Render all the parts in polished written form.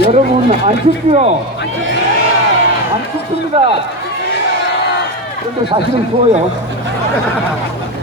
여러분 안 춥죠? 안 춥습니다. 그런데 사실은 추워요.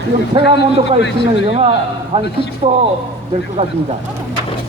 지금 체감 온도가 있으면 영하 한 10도 될 것 같습니다.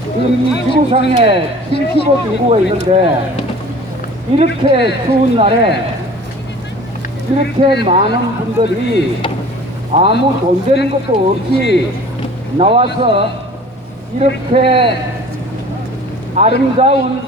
지금 이 지구상에 75 인구가 있는데 이렇게 추운 날에 이렇게 많은 분들이 아무 돈 되는 것도 없이 나와서 이렇게 아름다운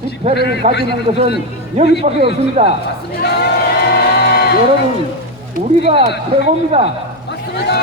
집회를 가지는 것은 여기밖에 없습니다. 맞습니다. 여러분, 우리가 최고입니다. 맞습니다.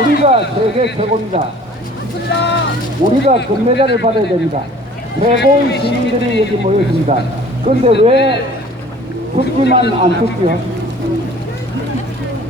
우리가 세계 최고입니다. 맞습니다. 우리가 금메달을 받아야 됩니다. 최고의 시민들이 여기 모였습니다. 그런데 왜 춥지만 안 춥죠?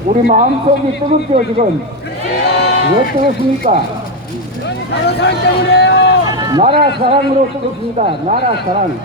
우리 마음속이 뜨겁죠, 지금? 왜 뜨겁습니까? 나라 사랑 때문에요. 나라 사랑으로 뜨겁습니다. 나라 사랑.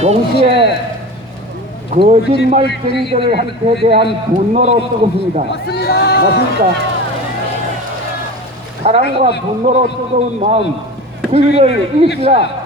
동시에 거짓말쟁이들한테 대한 분노로 뜨겁습니다. 맞습니다. 맞습니까? 사랑과 분노로 뜨거운 마음, 그들을 이깁시다.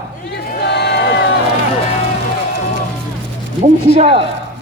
뭉치자.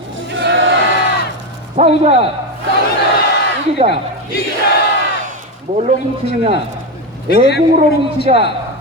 싸우자. 이기자. 뭘로 뭉치느냐? 애국으로 뭉치자.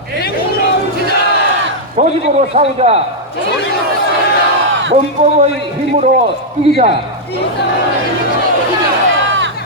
조직으로 싸우자. 헌법의 힘으로 이기자.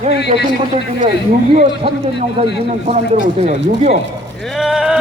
여기 계신 분들 중에 6.25 참전용사이시면 손 한 들어보세요. 6.25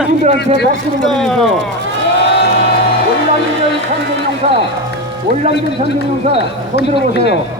이분들한테 박수를 보내주세요. 월남전 참전용사, 월남전 참전용사 손 들어보세요.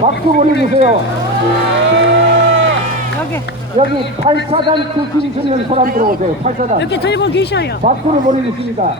박수 보내주세요. 여기 8사단 출신이시면 손 한 들어보세요. 8사단 이렇게 들고 계셔요. 박수를 보내주십니다.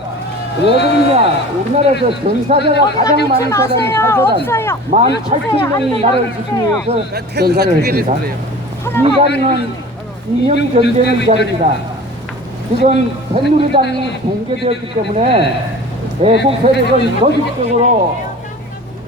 왜 그러냐? 우리나라에서 전사자가 가장 많은 사단이 8사단 18,000명이 나라를 지키기 위해서 전사를 했습니다. 이 자리는 이념 전쟁의 자리입니다. 지금 새누리당이 붕괴되었기 때문에 애국 세력은 조직적으로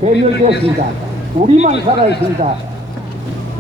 괴멸되었습니다. 우리만 살아있습니다.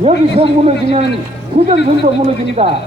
여기서 무너지면 후전선도 무너집니다.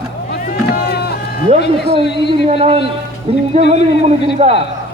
여기서 이기면은 김정은이 무너집니다.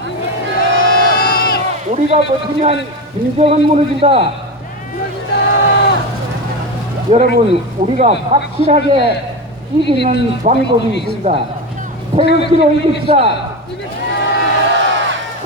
우리가 버티면 김정은 무너진다. 여러분, 우리가 확실하게 이기는 방법이 있습니다. 태극기로 이깁시다.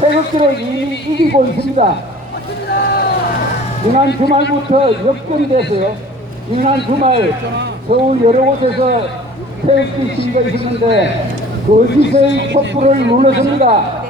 태극기로 이미 이기고 있습니다. 지난 주말부터 역전됐어요. 지난 주말 서울 여러 곳에서 태극기 시위가 있었는데 거짓의 촛불을 눌렀습니다.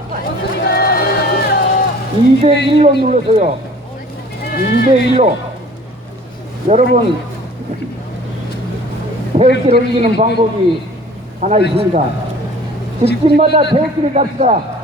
2대1로 눌렀어요. 2대1로. 여러분, 태극기로 이기는 방법이 하나 있습니다. 집집마다 태극기를 갑시다.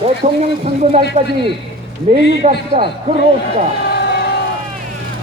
대통령 선거 날까지 매일 갑시다. 걸어옵시다.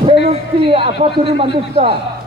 태극기 아파트를 만듭시다.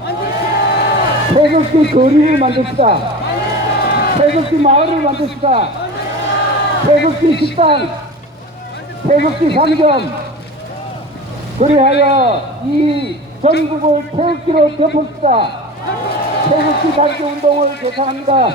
태극기 거리를 만듭시다. 태극기 마을을 만듭시다. 태극기 식당, 태극기 상점, 그리하여 이 전국을 태극기로 덮읍시다. 태극기 달기 운동을 개최합니다.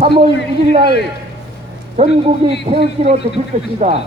3월 1일 전국이 태극기로 덮일 것입니다.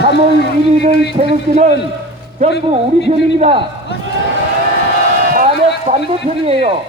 3월 1일의 태극기는 전부 우리 편입니다. 탄핵 반대편이에요.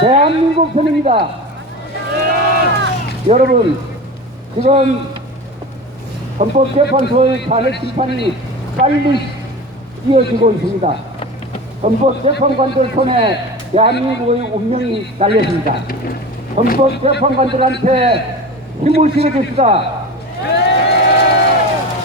대한민국 편입니다. 여러분, 지금 헌법재판소의 탄핵 심판이 빨리 이어지고 있습니다. 헌법재판관들 손에 대한민국의 운명이 달렸습니다. 헌법재판관들한테 힘을 실어줍시다.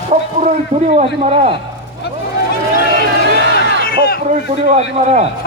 촛불을 두려워하지 마라. 촛불을 두려워하지 마라.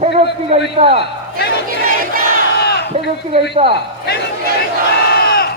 태극기가 있다. 태극기가 있다.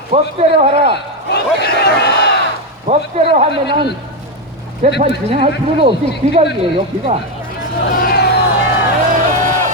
법대로 하라. 법대로 하면은 재판 진행할 필요도 없이 기각이에요. 기각.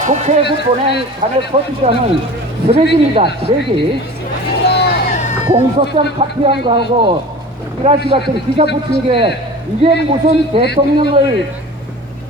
국회에서 보낸 탄핵 소지자는 쓰레기입니다. 쓰레기. 공소장 카피한 거하고 찌라시 같은 기사 붙인 게 이게 무슨 대통령을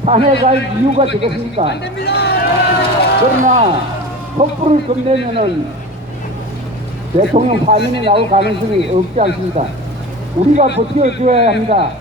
탄핵할 이유가 되겠습니까? 그러나 촛불을 끝내면은 대통령 파면이 나올 가능성이 없지 않습니다. 우리가 버텨줘야 합니다.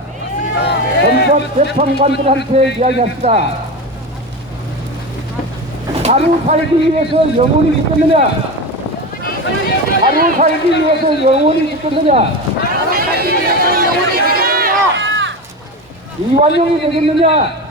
헌법 재판관들한테 이야기합시다. 하루 살기 위해서 영원히 죽겠느냐? 하루 살기 위해서 영원히 죽겠느냐? 이완용이 되겠느냐?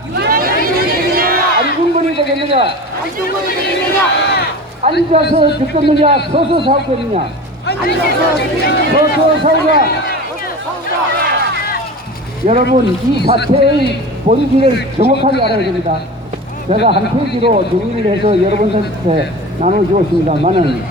안중근이 되겠느냐? 앉아서 죽겠느냐? 서서 살겠느냐? 서서 살자. 여러분, 이 사태의 본질을 정확하게 알아야 됩니다. 제가 한 페이지로 정리를 해서 여러분들한테 나눠주었습니다만은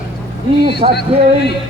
이 사태의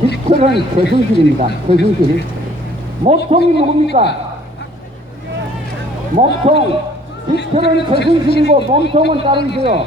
기틀은 최순실입니다. 최순실. 몸통이 누굽니까? 몸통. 기틀은 최순실이고 몸통은 따로 있어요.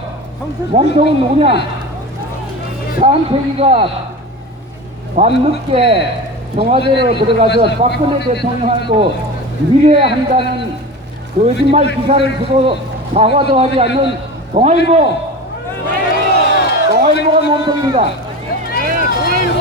몸통은 누구냐? 차은택이가 밤늦게 청와대로 들어가서 박근혜 대통령하고 미래한다는 거짓말 기사를 쓰고 사과도 하지 않는 동아일보가 몸통입니다.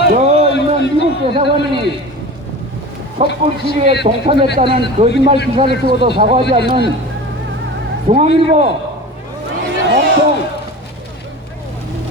저 있는 미국 대사관이 촛불 시위에 동참했다는 거짓말 기사를 쓰고도 사과하지 않는 중앙일보 몸통.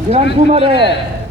지난 주말에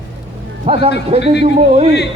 사상 최대 규모의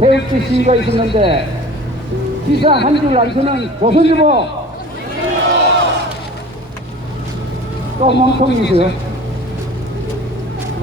태극기 시위가 있었는데 기사 한 줄 안 쓰는 조선일보 또 몸통이세요.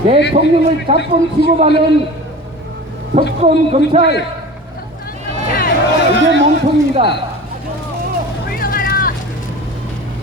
대통령을 자본 취급하는 특검 검찰, 이게 몸통입니다.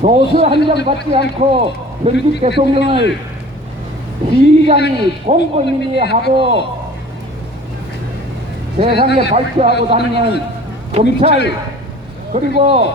도서 한 장 받지 않고 현직 대통령을 비리자니 공범이니 하고 세상에 발표하고 다니는 검찰, 그리고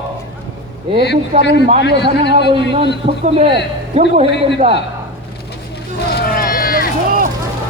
애국자를 마녀 사냥하고 있는 특검에 경고해야 됩니다.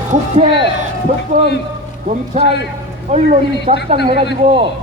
국회, 특검, 검찰, 언론이 작당해가지고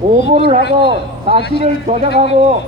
오보를 하고 사실을 조작하고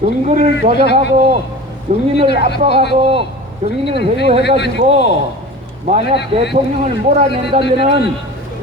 증거를 조작하고 증인을 압박하고 증인을 회유해가지고 만약 대통령을 몰아낸다면은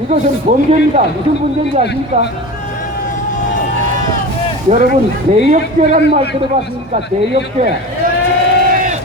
이것은 범죄입니다. 무슨 문제인지 아십니까? 여러분, 대역죄란 말 들어봤습니까? 대역죄.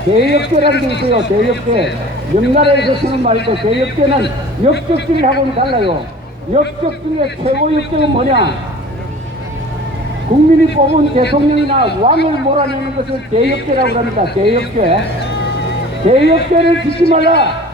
대역죄라는 게 있어요. 대역죄. 명나라에서 쓰는 말이고, 대역죄는 역적질하고는 달라요. 역적질의 최고 역적은 뭐냐? 국민이 뽑은 대통령이나 왕을 몰아내는 것을 대역죄라고 합니다. 대역죄. 대역죄를 짓지 말라.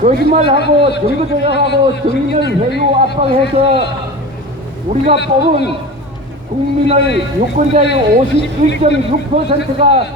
거짓말하고 증거 조작하고 증인을 회유 압박해서 우리가 뽑은 국민의 유권자의 51.6%가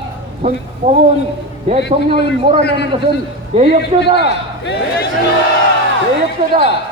뽑은 대통령을 몰아내는 것은 대역죄다. 대역죄다.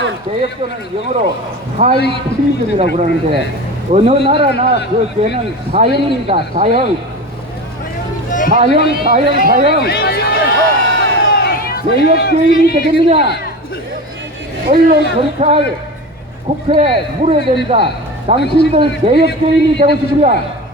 여러분, 대역죄는 영어로 하이 트리즘이라고 그러는데 어느 나라나 그 죄는 사형입니다. 사형. 대역죄인이 되겠느냐? 언론, 검찰, 국회 물어야 됩니다. 당신들 대역죄인이 되고 싶으냐?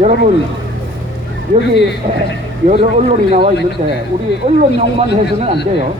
여러분, 여기 여러 언론이 나와 있는데 우리 언론용만 해서는 안 돼요.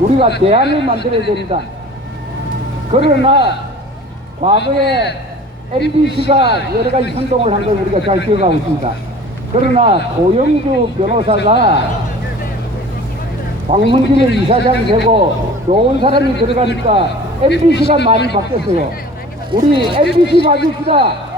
우리가 대안을 만들어야 됩니다. 그러나 과거에 MBC가 여러 가지 선동을 한 걸 우리가 잘 기억하고 있습니다. 그러나 고영주 변호사가 방문진의 이사장이 되고 좋은 사람이 들어가니까 MBC가 많이 바뀌었어요. 우리 MBC 봐줍시다.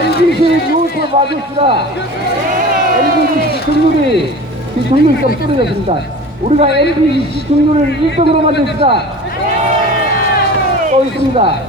MBC 뉴스 봐줍시다. MBC 시청률이 좀 떨어졌습니다. 우리가 MBC 시청률을 1등으로 만듭시다. 또 있습니다.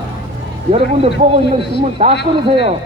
여러분들 보고 있는 신문 다 끊으세요.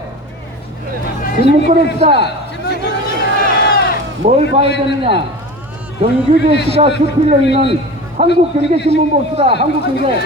신문 끊읍시다. 뭘 봐야 되느냐? 정규재 씨가 주필로 있는 한국경제신문 봅시다. 한국경제.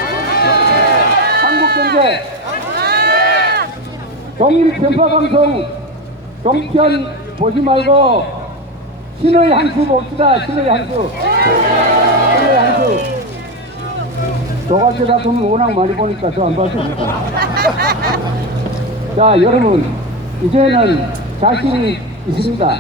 종일편파방송 종편 보지 말고 신의 한수 봅시다. 신의 한수. 저같이 같으면 워낙 많이 보니까 저 안 봤습니다. 자, 여러분, 이제는 자신이 있습니다.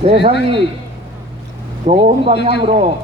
세상이 좋은 방향으로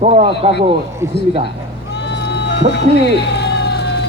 돌아가고 있습니다. 특히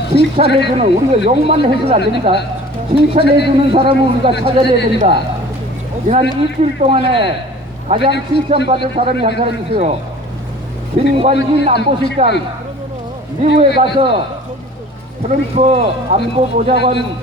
칭찬해주는, 우리가 욕만 해서는 안 됩니다. 칭찬해주는 사람을 우리가 찾아내야 됩니다. 지난 일주일 동안에 가장 칭찬받을 사람이 한 사람이 있어요. 김관진 안보실장, 미국에 가서 트럼프 안보보좌관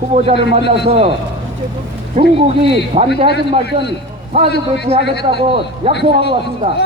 후보자를 만나서 중국이 반대하든 말든 사드 배치하겠다고 약속하고 왔습니다.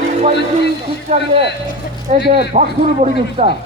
김관진 실장에게 박수를 보내겠습니다.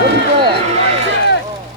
그런데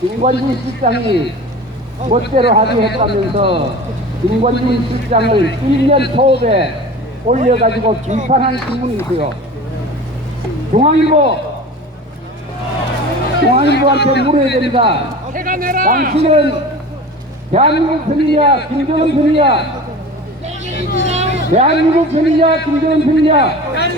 김관진 실장이 멋대로 합의했다면서 김관진 실장을 1년 토업에 올려가지고 비판한 신문이 있어요. 중앙일보한테 물어야 됩니다. 당신은 대한민국 편이냐 김정은 편이냐? 대한민국 편이냐 김정은 편이냐?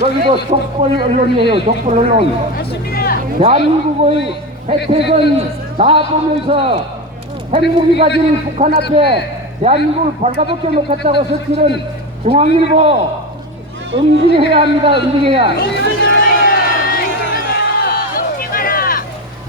여기도 족벌 언론이에요. 족벌 언론. 대한민국의 혜택은 다 보면서 핵무기 가진 북한 앞에 대한민국을 발가벗겨 놓겠다고 서치는 중앙일보 응징해야 합니다. 응징해야.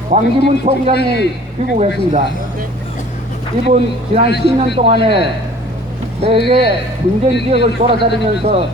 황기문 총장이 귀국했습니다. 이분 지난 10년 동안에 세계 분쟁 지역을 돌아다니면서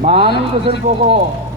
많은 것을 보고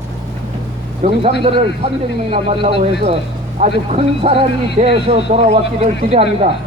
정상들을 300명이나 만나고 해서 아주 큰 사람이 되어서 돌아왔기를 기대합니다.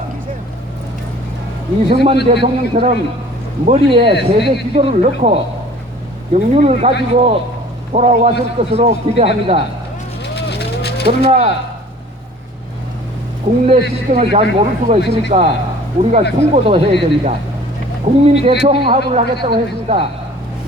이승만 대통령처럼 머리에 세계 기조를 넣고 경륜을 가지고 돌아왔을 것으로 기대합니다. 그러나 국내 시스템을 잘 모를 수가 있으니까 우리가 충고도 해야 됩니다. 국민 대통합을 하겠다고 했습니다.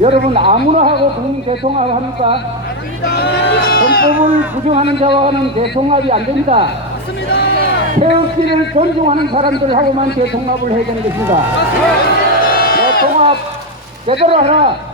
여러분 아무나 하고 국민 대통합 합니까? 헌법을 부정하는 자와는 대통합이 안 됩니다. 태극기를 존중하는 사람들하고만 대통합을 해야 되는 것입니다. 대통합 제대로 하라.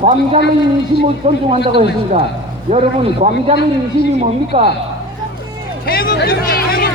광장의 민심을 존중한다고 했습니다. 여러분 광장의 민심이 뭡니까?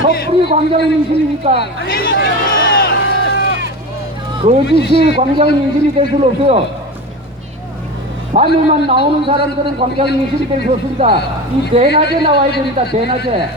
촛불이 광장의 민심입니까? 거짓이 광장의 민심이 될 수는 없어요. 밤에만 나오는 사람들은 광장의 민심이 될 수 없습니다. 이 대낮에 나와야 됩니다. 대낮에.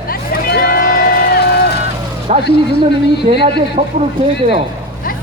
자신 있으면 이 대낮에 촛불을 켜야 돼요.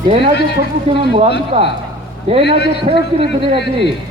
대낮에 촛불 켜면 뭐합니까? 대낮에 태극기를 들어야지.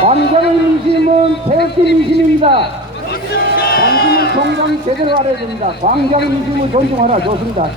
광장의 민심은 태극기 민심입니다. 광주는 총장이 제대로 알아야 됩니다. 광장의 민심을 존중하라. 좋습니다.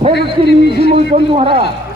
태극기 민심을 존중하라.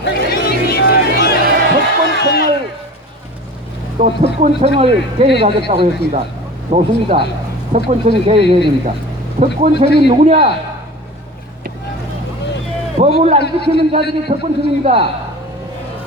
특권청을 개혁하겠다고 했습니다. 좋습니다. 특권청이 개혁해야 됩니다. 특권청이 누구냐? 법을 안 지키는 자들이 특권청입니다.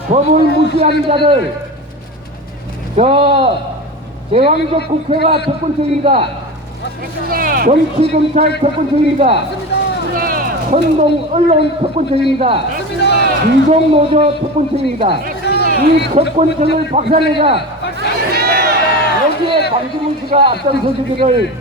법을 무시하는 자들, 제왕적 국회가 특권청입니다. 정치 검찰 특권청입니다. 선동 언론 특권청입니다. 비정 노조 특권청입니다. 이 특권청을 박살내자. 여기에 강기문 씨가 앞장서주기를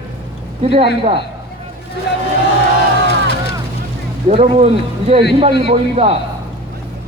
기대합니다. 여러분 이제 희망이 보입니다.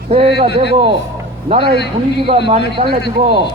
새해가 되고 나라의 분위기가 많이 달라지고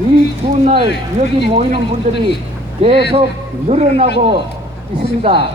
이 추운 날 여기 모이는 분들이 계속 늘어나고 있습니다.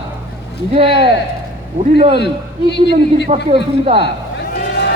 이제 우리는 이기는 길밖에 없습니다.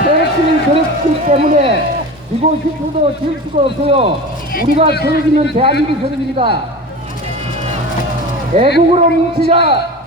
세력들이 그렇기 때문에 지고 싶어도 질 수가 없어요. 우리가 서러지면 대한민국이 서러집니다. 애국으로 뭉치자.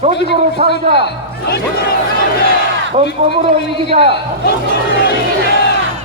조직으로 싸우자. 헌법으로 이기자.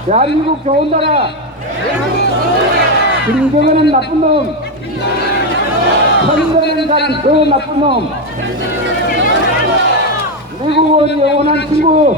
대한민국 좋은 나라. 김정은은 나쁜 놈. 선거는 사람 더 나쁜 놈. 미국은 영원한 친구.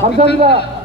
감사합니다.